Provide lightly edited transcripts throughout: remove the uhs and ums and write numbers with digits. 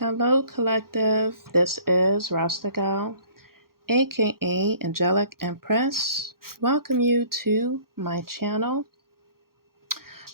Hello, collective. This is Rasta Gal, aka Angelic Empress. Welcome you to my channel.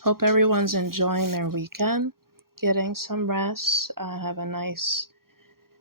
Hope everyone's enjoying their weekend, getting some rest. I have a nice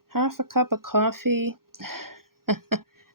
half a cup of coffee,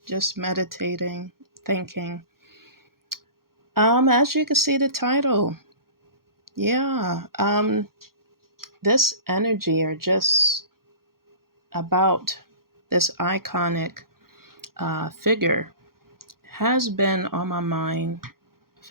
just meditating, thinking. As you can see the title, yeah, this energy or just about this iconic figure has been on my mind,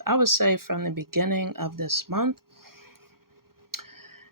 I would say, from the beginning of this month.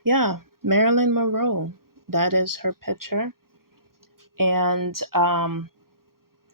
Yeah, Marilyn Monroe. That is her picture. And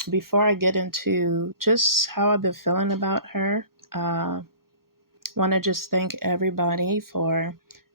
before I get into just how I've been feeling about her, want to just thank everybody for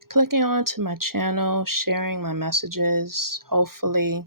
clicking on to my channel, sharing my messages. Hopefully,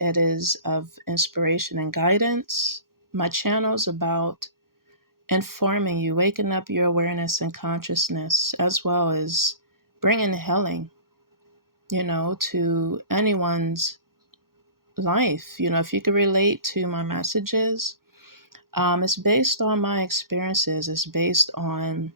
it is of inspiration and guidance. My channel is about informing you, waking up your awareness and consciousness, as well as bringing healing, to anyone's life. If you could relate to my messages, it's based on my experiences, it's based on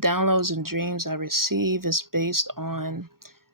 downloads and dreams I receive, it's based on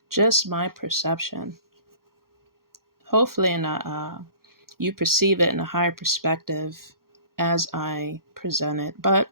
just my perception. Hopefully, you perceive it in a higher perspective as I present it. But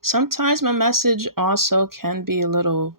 sometimes my message also can be a little,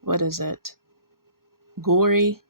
what is it, gory.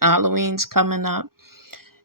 Halloween's coming up.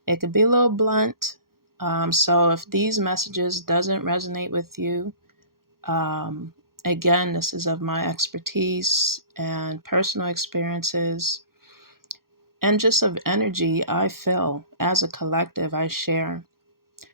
It could be a little blunt. So if these messages doesn't resonate with you, um, again, this is of my expertise and personal experiences and just of energy I feel as a collective I share.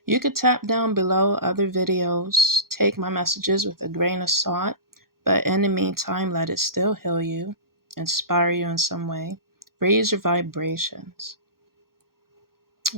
You could tap down below other videos, take my messages with a grain of salt, but in the meantime, let it still heal you, inspire you in some way, raise your vibrations.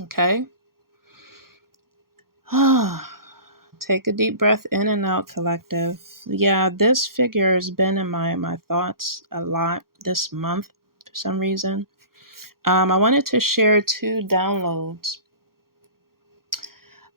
Okay? Take a deep breath in and out, collective. Yeah, this figure has been in my thoughts a lot this month for some reason. I wanted to share two downloads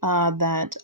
that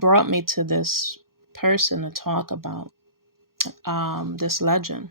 brought me to this person to talk about this legend.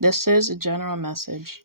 This is a general message.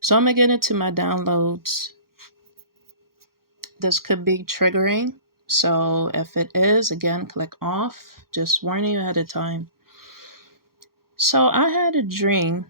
So I'm going to get into my downloads. This could be triggering. So if it is, again, click off. Just warning you ahead of time. So I had a dream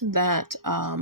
that, let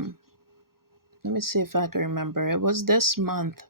me see if I can remember. It was this month.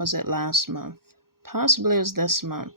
Was it last month? Possibly it was this month.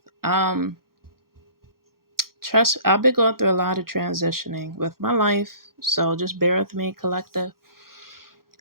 Trust, I've been going through a lot of transitioning with my life, so just bear with me, collective.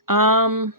Um,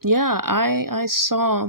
yeah, I saw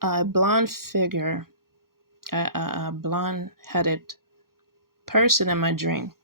a blonde figure, a blonde-headed person in my dream,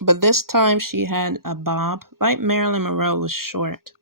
but this time she had a bob, like Marilyn Monroe was short,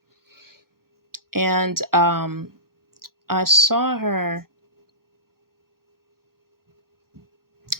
and I saw her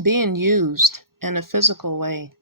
being used in a physical way.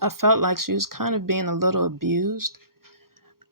I felt like she was kind of being a little abused.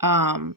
Um,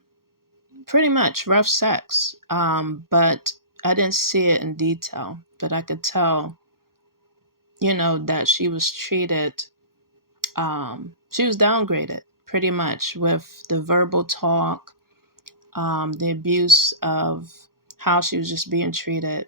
Pretty much rough sex. But I didn't see it in detail, but I could tell, that she was treated, she was downgraded pretty much with the verbal talk, the abuse of how she was just being treated.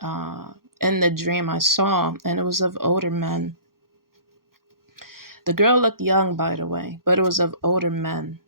Uh, in the dream I saw, and it was of older men. The girl looked young, by the way, but it was of older men.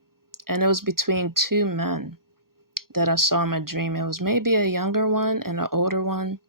And it was between two men that I saw in my dream. It was maybe a younger one and an older one.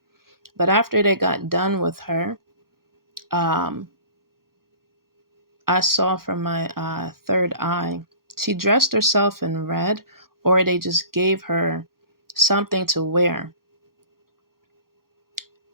But after they got done with her, um, I saw from my third eye, she dressed herself in red, or they just gave her something to wear.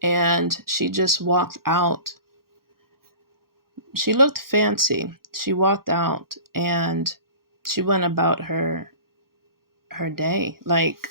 And she just walked out. She looked fancy. She walked out and she went about her day. Like,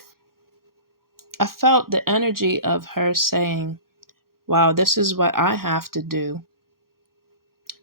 I felt the energy of her saying, wow, this is what I have to do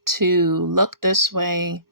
to look this way,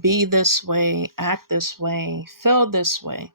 be this way, act this way, feel this way.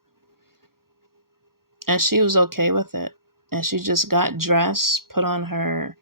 And she was okay with it. And she just got dressed, put on her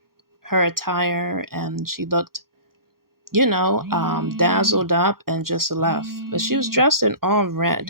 attire, and she looked, dazzled up and just left. But she was dressed in all red.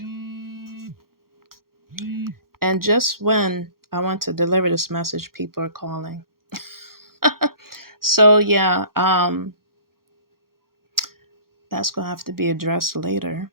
And just when I want to deliver this message, people are calling. So yeah, that's gonna have to be addressed later.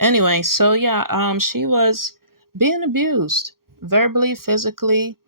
Anyway, so yeah, she was being abused verbally, physically,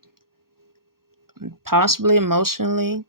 possibly emotionally.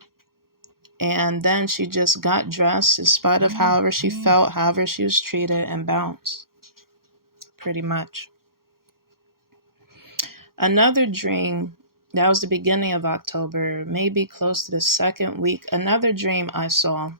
And then she just got dressed in spite of however she felt, however she was treated, and bounced. Pretty much. Another dream, that was the beginning of October, maybe close to the second week. Another dream I saw.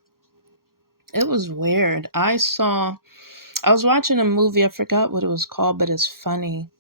It was weird. I was watching a movie, I forgot what it was called, but it's funny.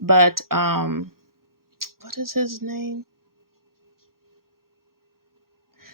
But what is his name?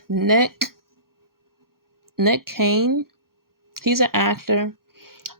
Nick Kane. He's an actor.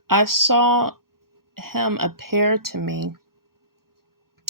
I saw him appear to me.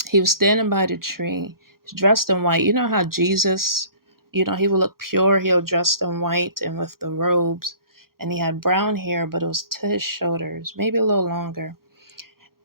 He was standing by the tree. He's dressed in white. You know how Jesus, he would look pure. He was dressed in white and with the robes. And he had brown hair, but it was to his shoulders, maybe a little longer.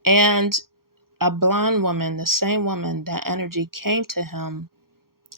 And a blonde woman, the same woman, that energy came to him.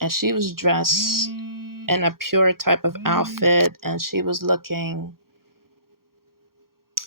And she was dressed in a pure type of outfit. And she was looking,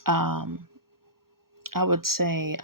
I would say,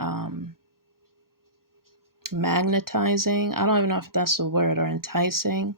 magnetizing. I don't even know if that's a word, or enticing.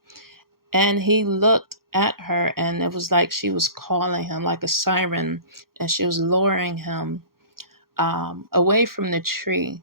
And he looked at her, and it was like she was calling him like a siren, and she was luring him away from the tree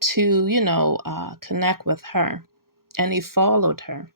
to, connect with her. And he followed her.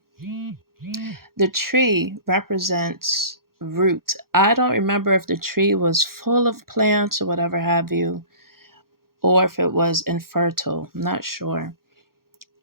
The tree represents root. I don't remember if the tree was full of plants or whatever have you, or if it was infertile. I'm not sure.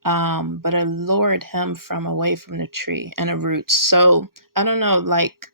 But I lured him from away from the tree and the roots. So I don't know, like,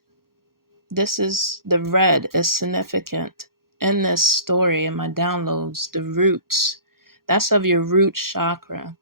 this is the red is significant in this story, in my downloads. The roots, that's of your root chakra.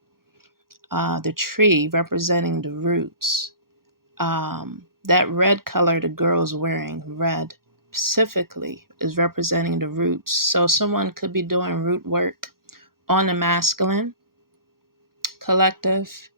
The tree representing the roots. That red color the girl is wearing, red specifically, is representing the roots. So someone could be doing root work on the masculine collective.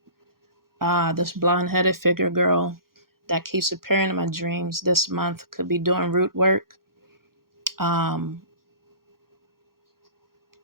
This blonde-headed figure girl that keeps appearing in my dreams this month could be doing root work.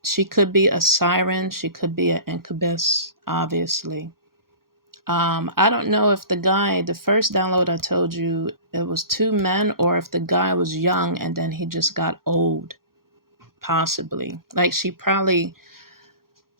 She could be a siren. She could be an incubus, obviously. I don't know if the first download I told you, it was two men, or if the guy was young and then he just got old, possibly. Like, she probably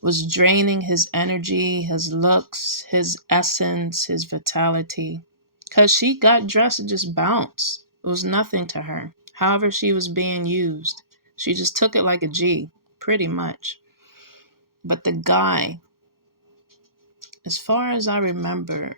was draining his energy, his looks, his essence, his vitality. Because she got dressed and just bounced. It was nothing to her. However, she was being used. She just took it like a G, pretty much. But the guy, as far as I remember,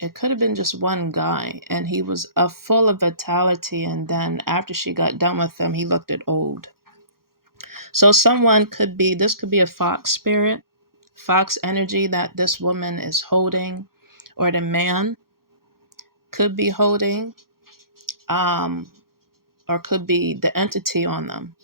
it could have been just one guy, and he was full of vitality. And then after she got done with him, he looked at old. So this could be a fox spirit, fox energy that this woman is holding, or the man could be holding, or could be the entity on them.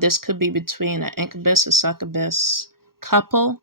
This could be between an incubus, a succubus couple,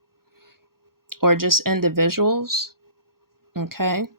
or just individuals. Okay.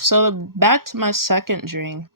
So back to my second dream.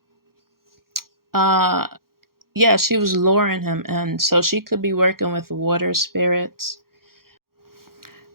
Yeah, she was luring him in. So she could be working with water spirits.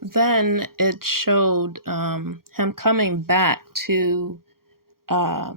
Then it showed him coming back uh,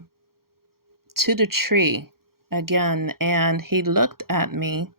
to the tree again, and he looked at me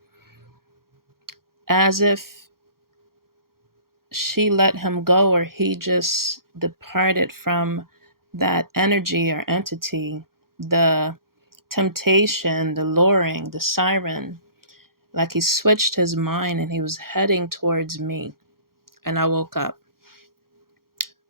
as if she let him go, or he just departed from that energy or entity, the temptation, the luring, the siren. Like he switched his mind and he was heading towards me. And I woke up.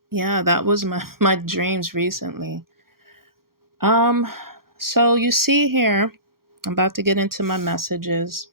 Yeah, that was my dreams recently. Um, so you see here, I'm about to get into my messages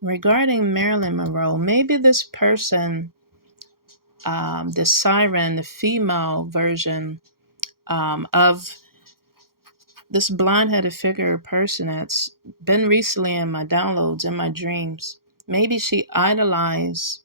regarding Marilyn Monroe. Maybe this person, the siren, the female version of this blonde-headed figure person that's been recently in my downloads, in my dreams. Maybe she idolized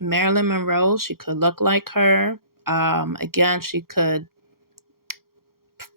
Marilyn Monroe. She could look like her. Again, she could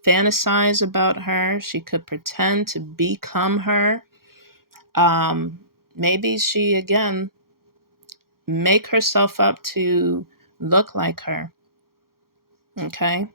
fantasize about her. She could pretend to become her. Um, Maybe she, again, make herself up to look like her. Okay.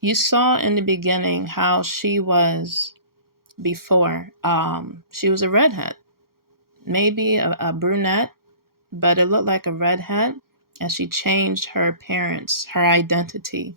You saw in the beginning how she was before. She was a redhead, maybe a brunette, but it looked like a redhead. And she changed her appearance, her identity,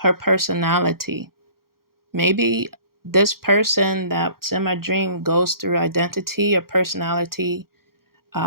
her personality. Maybe this person that's in my dream goes through identity or personality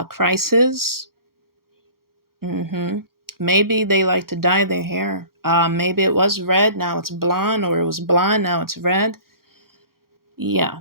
crisis. hmm Maybe they like to dye their hair. Maybe it was red, now it's blonde, or it was blonde, now it's red. Yeah.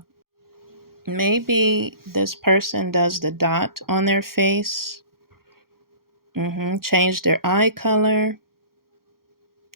Maybe this person does the dot on their face, change their eye color,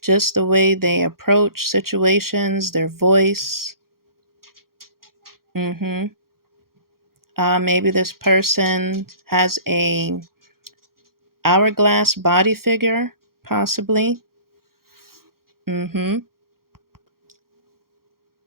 just the way they approach situations, their voice. hmm Maybe this person has a hourglass body figure, possibly. hmm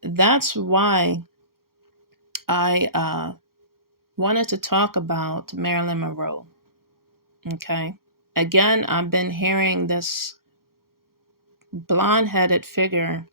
That's why I wanted to talk about Marilyn Monroe. Okay. Again, I've been hearing this blonde headed figure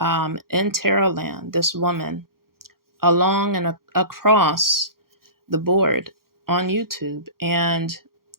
in Terrorland, this woman, along and across the board on YouTube. And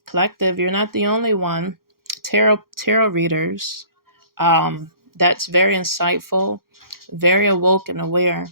Collective, you're not the only one. Tarot readers, that's very insightful, very awoke and aware.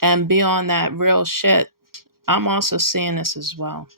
And beyond that real shit, I'm also seeing this as well.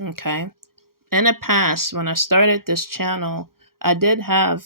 Okay. In the past, when I started this channel, I did have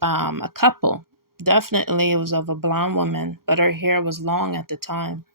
a couple. Definitely, it was of a blonde woman, but her hair was long at the time,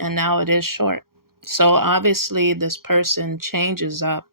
and now it is short. So obviously, this person changes up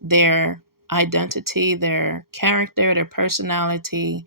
their identity, their character, their personality,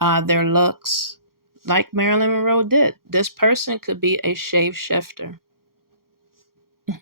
their looks, like Marilyn Monroe did. This person could be a shapeshifter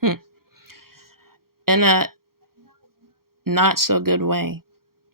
in a not so good way.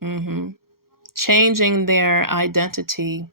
hmm Changing their identity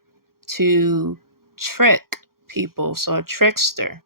to trick people. So a trickster,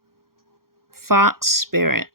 fox spirit.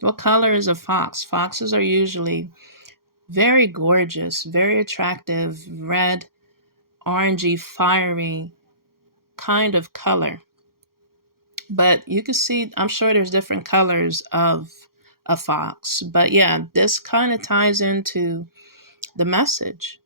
What color is a fox? Foxes are usually very gorgeous, very attractive, red, orangey, fiery kind of color. But you can see, I'm sure there's different colors of a fox. But yeah, this kind of ties into the message.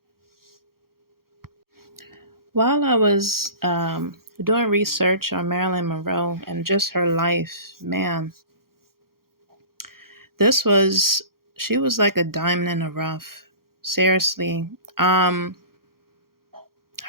While I was doing research on Marilyn Monroe and just her life, man, this was, she was like a diamond in the rough. Seriously. Her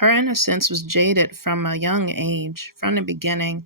innocence was jaded from a young age, from the beginning.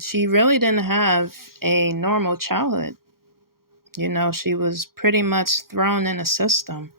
She really didn't have a normal childhood. You know, she was pretty much thrown in a system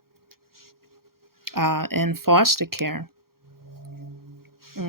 in foster care.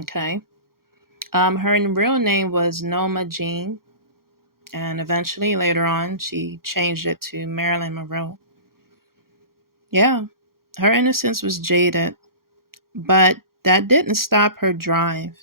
Okay. Her real name was Noma Jean, and eventually later on she changed it to Marilyn Monroe. Yeah, her innocence was jaded, but that didn't stop her drive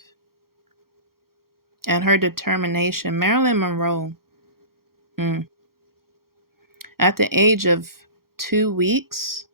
and her determination. Marilyn Monroe, mm, at the age of 2 weeks,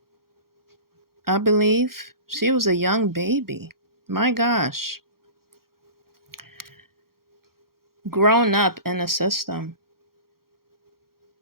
I believe, she was a young baby. My gosh. Grown up in a system,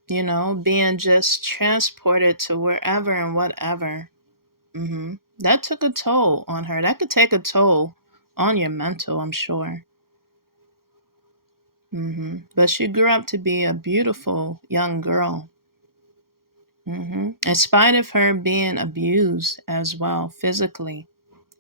you know, being just transported to wherever and whatever. That took a toll on her. That could take a toll on your mental, I'm sure. But she grew up to be a beautiful young girl. In spite of her being abused as well, physically,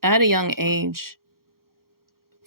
at a young age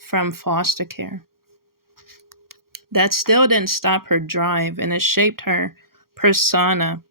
from foster care. That still didn't stop her drive, and it shaped her persona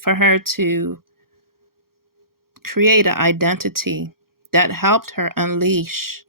for her to create an identity that helped her unleash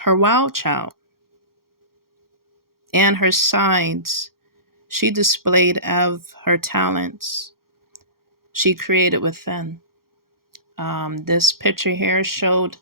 her wild child and her sides she displayed of her talents she created within. This picture here showed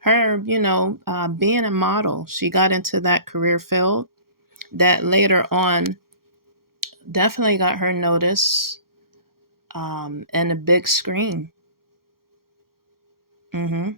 her, being a model. She got into that career field that later on definitely got her notice and a big screen. hmm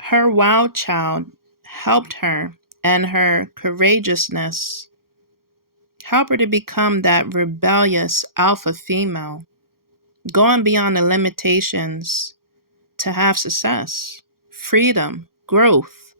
Her wild child helped her, and her courageousness helped her to become that rebellious alpha female, going beyond the limitations to have success, freedom, growth.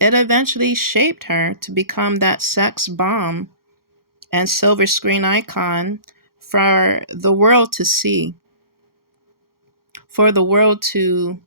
It eventually shaped her to become that sex bomb and silver screen icon for the world to see, for the world to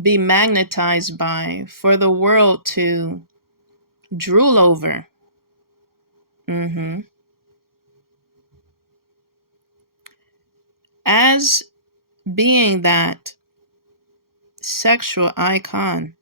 be magnetized by, for the world to drool over. hmm As being that sexual icon,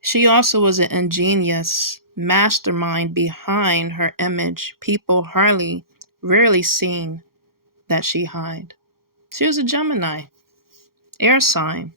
she also was an ingenious mastermind behind her image. People hardly, rarely seen that she hide. She was a Gemini, air sign.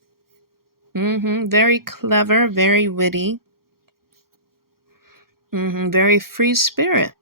Very clever, very witty, very free spirit.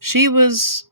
She was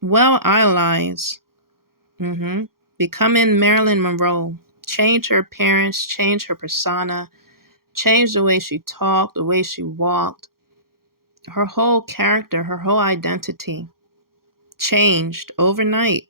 well idolized, becoming Marilyn Monroe. Changed her appearance, changed her persona, changed the way she talked, the way she walked. Her whole character, her whole identity changed overnight.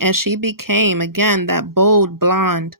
And she became, again, that bold, blonde,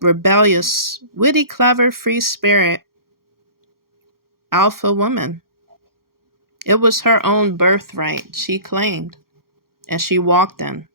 rebellious, witty, clever, free spirit alpha woman. It was her own birthright, she claimed, and she walked in.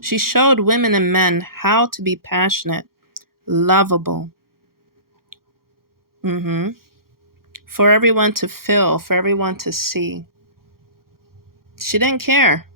She showed women and men how to be passionate, lovable, for everyone to feel, for everyone to see. She didn't care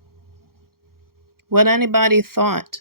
what anybody thought,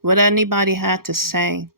what anybody had to say.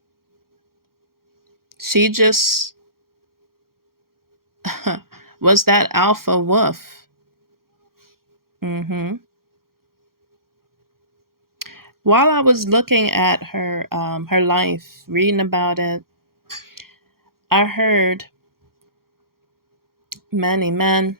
She just was that alpha wolf. While I was looking at her life, reading about it, I heard many men,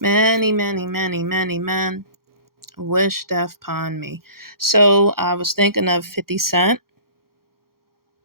many men wish death upon me. So I was thinking of 50 Cent.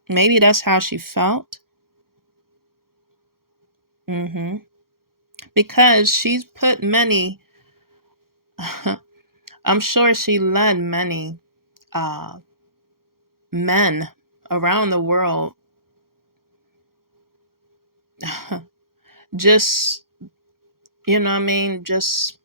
Maybe that's how she felt. Because she's put many, I'm sure she led many men around the world just, just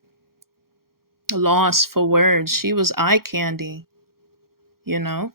lost for words. She was eye candy, you know,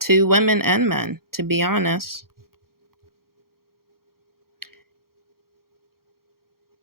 to women and men, to be honest.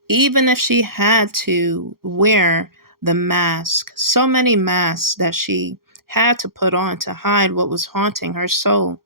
Even if she had to wear the mask, so many masks that she had to put on to hide what was haunting her soul.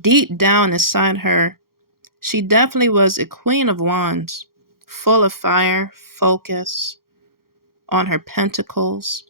Deep down inside her, she definitely was a queen of wands, full of fire, focus on her pentacles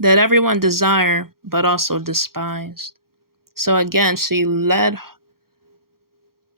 that everyone desired but also despised. So again, she led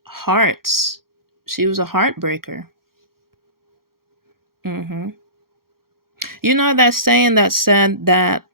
hearts. She was a heartbreaker. You know that saying that said that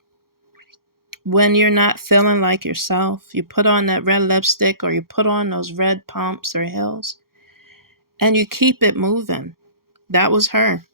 when you're not feeling like yourself, you put on that red lipstick or you put on those red pumps or heels and you keep it moving. That was her.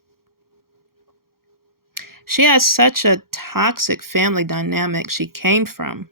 She had such a toxic family dynamic she came from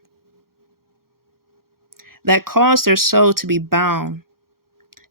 that caused her soul to be bound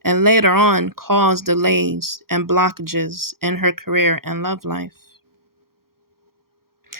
and later on caused delays and blockages in her career and love life.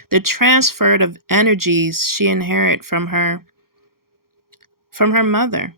The transfer of energies she inherited from her mother.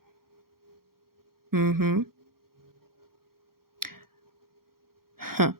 Mm-hmm. Huh.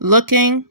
Looking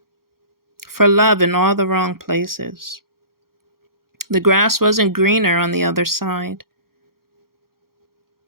for love in all the wrong places. The grass wasn't greener on the other side.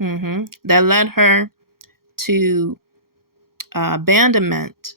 Mm-hmm. That led her to abandonment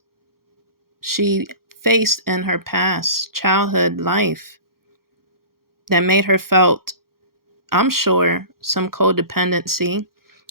she faced in her past childhood life that made her felt, I'm sure, some codependency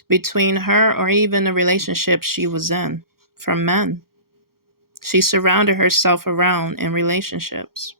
between her or even the relationship she was in from men she surrounded herself around in relationships.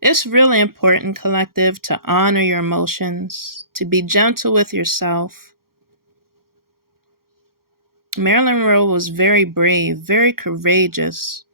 It's really important, collective, to honor your emotions, to be gentle with yourself. Marilyn Monroe was very brave, very courageous.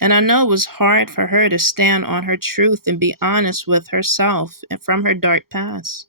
And I know it was hard for her to stand on her truth and be honest with herself and from her dark past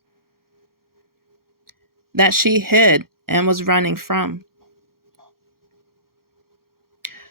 that she hid and was running from.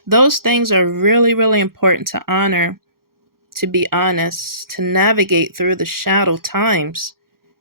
Those things are really, really important to honor, to be honest, to navigate through the shadow times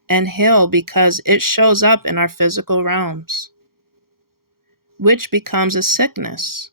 and heal because it shows up in our physical realms, which becomes a sickness.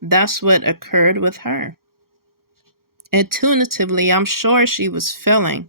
That's what occurred with her. Intuitively, I'm sure she was feeling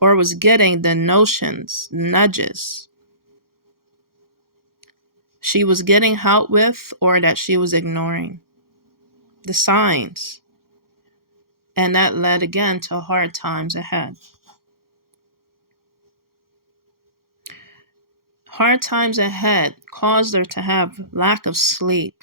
or was getting the notions, nudges she was getting help with or that she was ignoring, the signs. And that led again to hard times ahead. Hard times ahead caused her to have lack of sleep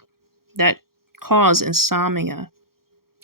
that caused insomnia,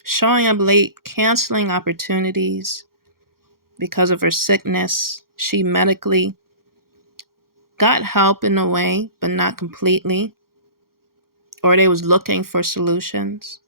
showing up late, canceling opportunities because of her sickness. She medically got help in a way, but not completely, or they was looking for solutions.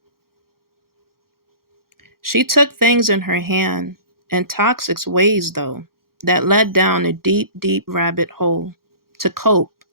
She took things in her hand in toxic ways, though, that led down a deep, deep rabbit hole to cope.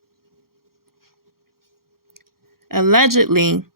Allegedly,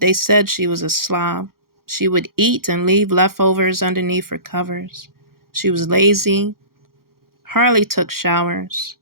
they said she was a slob. She would eat and leave leftovers underneath her covers. She was lazy, hardly took showers.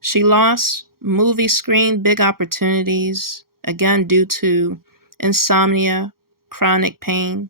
She lost movie screen big opportunities, again due to insomnia, chronic pain.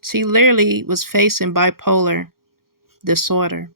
She literally was facing bipolar disorder,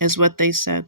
is what they said.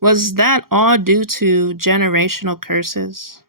Was that all due to generational curses?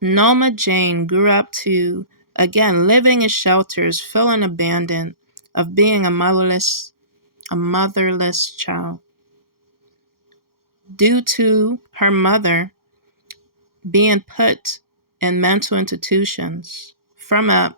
Noma Jane grew up to, again, living in shelters, feeling abandoned, of being a motherless child. Due to her mother being put in mental institutions from a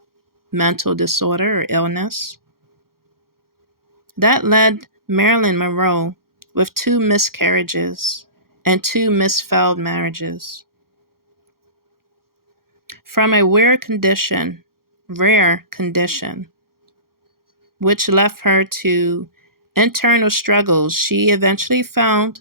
mental disorder or illness. That led Marilyn Monroe with 2 miscarriages and 2 misfailed marriages. From a rare condition, which left her to internal struggles, she eventually found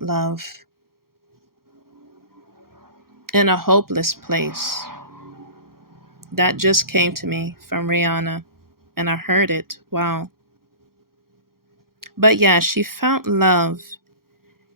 love in a hopeless place. That just came to me from Rihanna, and I heard it. Wow. But yeah, she found love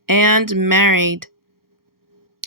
and married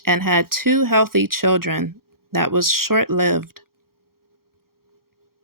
and had 2 healthy children that was short-lived.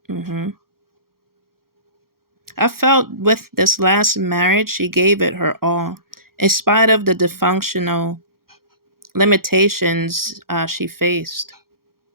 hmm I felt with this last marriage, she gave it her all, in spite of the dysfunctional limitations she faced,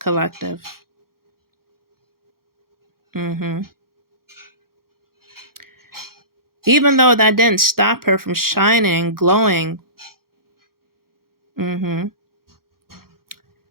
collective. hmm Even though that didn't stop her from shining and glowing, hmm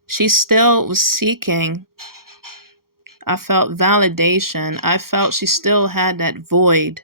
she still was seeking. I felt validation. I felt she still had that void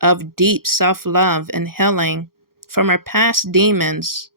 of deep self-love and healing from her past demons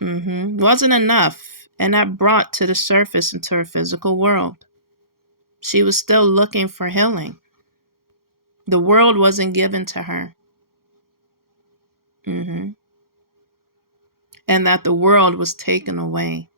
wasn't enough, and that brought to the surface into her physical world. She was still looking for healing. The world wasn't given to her. And that the world was taken away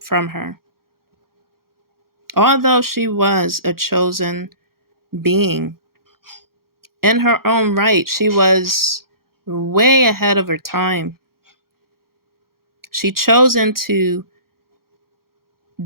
from her. Although she was a chosen being, in her own right, she was way ahead of her time. She chosen to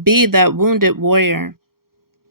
be that wounded warrior,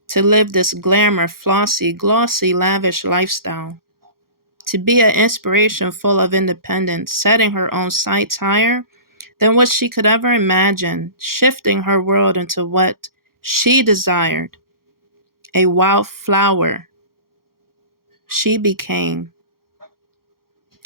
to live this glamour, flossy, glossy, lavish lifestyle, to be an inspiration full of independence, setting her own sights higher than what she could ever imagine, shifting her world into what she desired, a wild flower she became.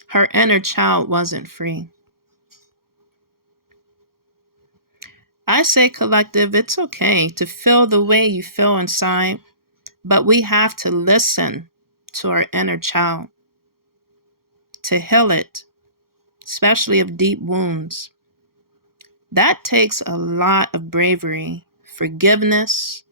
Her inner child wasn't free. I say, collective, it's okay to feel the way you feel inside, but we have to listen to our inner child, to heal it, especially of deep wounds. That takes a lot of bravery, forgiveness,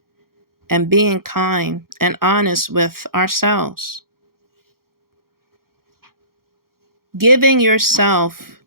and being kind and honest with ourselves. Giving yourself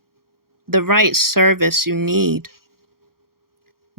the right service you need.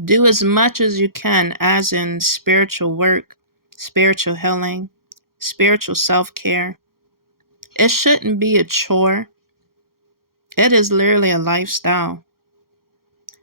Do as much as you can, as in spiritual work, spiritual healing, spiritual self-care. It shouldn't be a chore. It is literally a lifestyle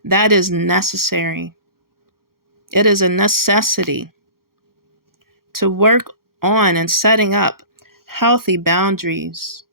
that is necessary. It is a necessity to work on and setting up healthy boundaries,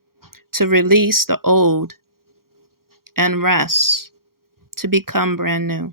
to release the old and rest, to become brand new.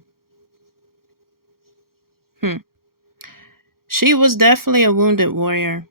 She was definitely a wounded warrior.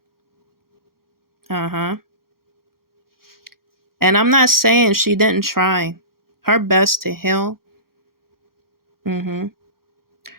And I'm not saying she didn't try her best to heal.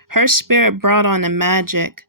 Her spirit brought on the magic,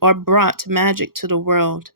or brought magic to the world.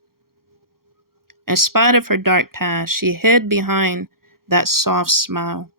In spite of her dark past, she hid behind that soft smile.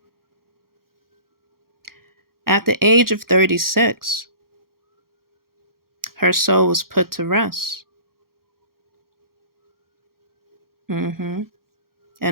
At the age of 36, her soul was put to rest. And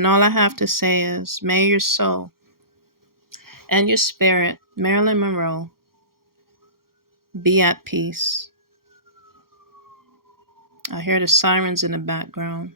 all I have to say is, may your soul and your spirit, Marilyn Monroe, be at peace. I hear the sirens in the background.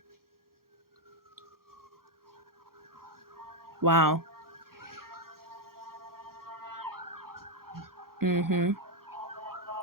Wow.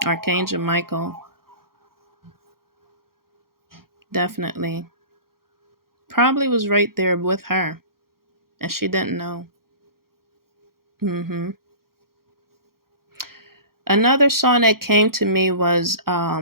Archangel Michael, definitely. Probably was right there with her, and she didn't know. Another song that came to me was, I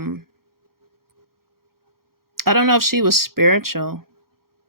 don't know if she was spiritual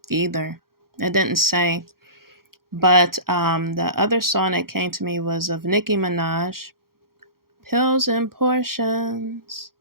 either. It didn't say. But the other song that came to me was of Nicki Minaj, Pills and Portions.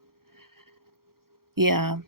Yeah,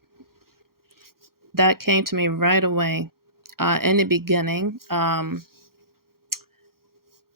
that came to me right away. In the beginning,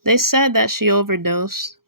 they said that she overdosed,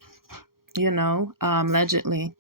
allegedly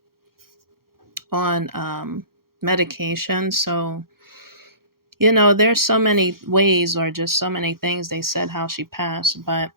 on medication. So, there's so many ways, or just so many things they said how she passed. But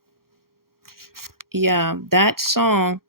yeah, that song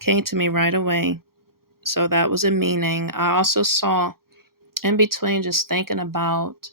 came to me right away. So that was a meaning. I also saw, in between just thinking about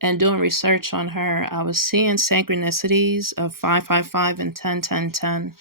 and doing research on her, I was seeing synchronicities of 555 and 101010.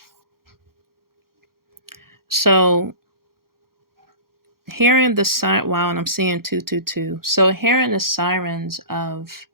So hearing the siren, wow, and I'm seeing 222. So hearing the sirens of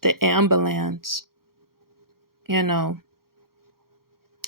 the ambulance,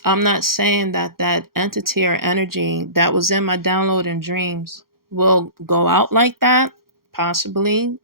I'm not saying that that entity or energy that was in my downloading dreams will go out like that. Possibly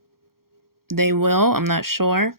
they will, I'm not sure.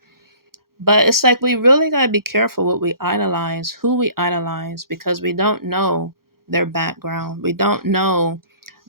But it's like we really got to be careful what we idolize, who we idolize, because we don't know their background. We don't know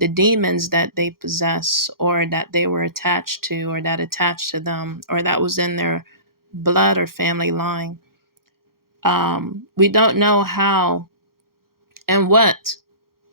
the demons that they possess, or that they were attached to, or that attached to them, or that was in their blood or family line. We don't know how and what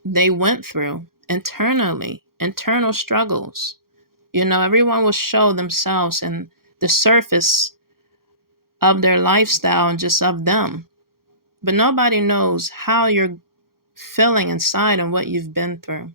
they went through internally, internal struggles. Everyone will show themselves and the surface of their lifestyle and just of them. But nobody knows how you're feeling inside and what you've been through.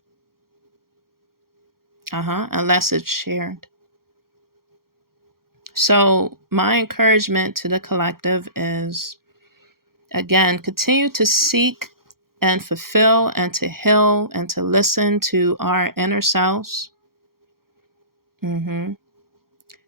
Unless it's shared. So my encouragement to the collective is, again, continue to seek and fulfill and to heal and to listen to our inner selves.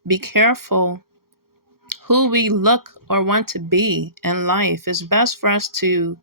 Be careful who we look or want to be in life. It's best for us to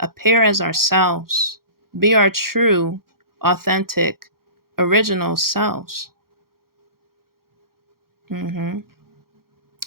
appear as ourselves, be our true, authentic, original selves.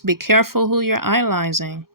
Be careful who you're idolizing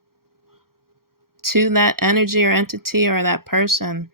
to that energy or entity or that person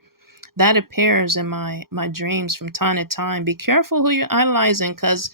that appears in my dreams from time to time. Be careful who you're idolizing, because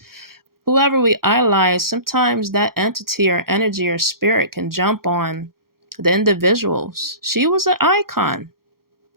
whoever we idolize, sometimes that entity or energy or spirit can jump on the individuals. She was an icon,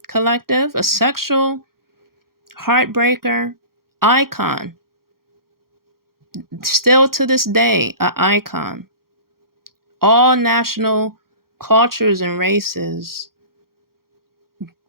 collective, a sexual heartbreaker icon. Still to this day, an icon. All national cultures and races.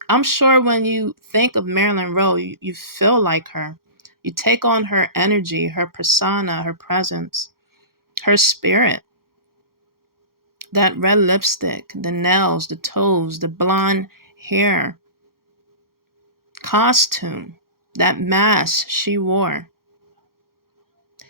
I'm sure when you think of Marilyn Monroe, you feel like her. You take on her energy, her persona, her presence, her spirit. That red lipstick, the nails, the toes, the blonde hair, costume, that mask she wore.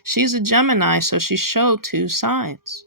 She's a Gemini, so she showed two sides.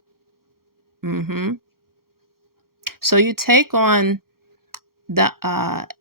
So you take on the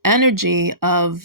energy of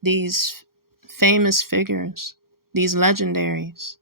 these famous figures, these legendaries.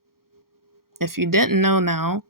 If you didn't know now,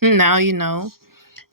now you know.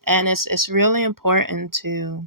And it's really important to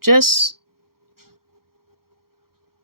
just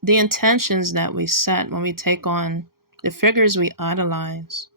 the intentions that we set when we take on the figures we idolize.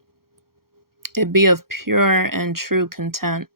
It be of pure and true content.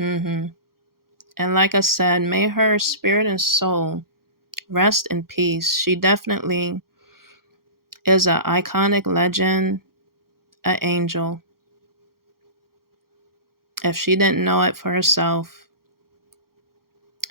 And like I said, may her spirit and soul rest in peace. She definitely is an iconic legend, an angel. If she didn't know it for herself,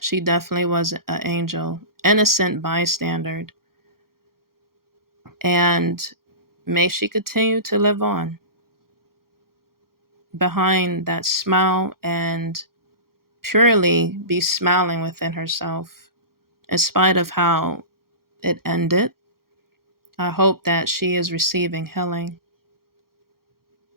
she definitely was an angel, innocent bystander. And may she continue to live on behind that smile and purely be smiling within herself, in spite of how it ended. I hope that she is receiving healing.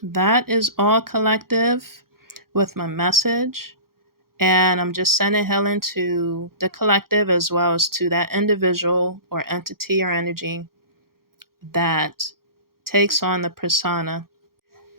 That is all, collective, with my message. And I'm just sending healing to the collective as well as to that individual or entity or energy that takes on the persona.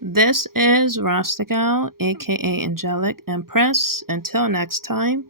This is Rasta Gal, aka Angelic Empress. Until next time,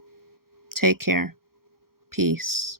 take care. Peace.